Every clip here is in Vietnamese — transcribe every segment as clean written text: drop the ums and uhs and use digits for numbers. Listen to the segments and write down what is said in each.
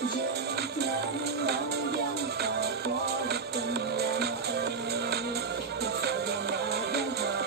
dừng nắng nắng vắng và có được từng là nơi nhưng sao đêm nào đến hoa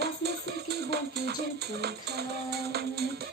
cùng Meski buông trên cửa khăn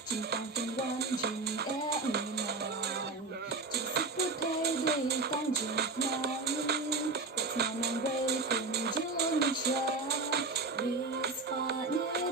chừng tăng tình quan chừng ép mình chừng sức cứ thế đi tăng chừng nắng cuộc nào nàng về cùng chung cha Rispa đưa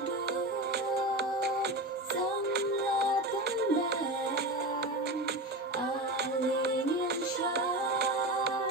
dâng là tấm mềm Ali nghiêng trái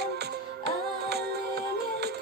Ali nghiêng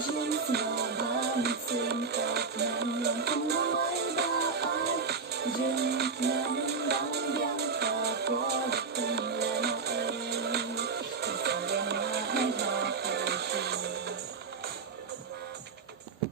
Jin semua bangsa tak menang kembali baik.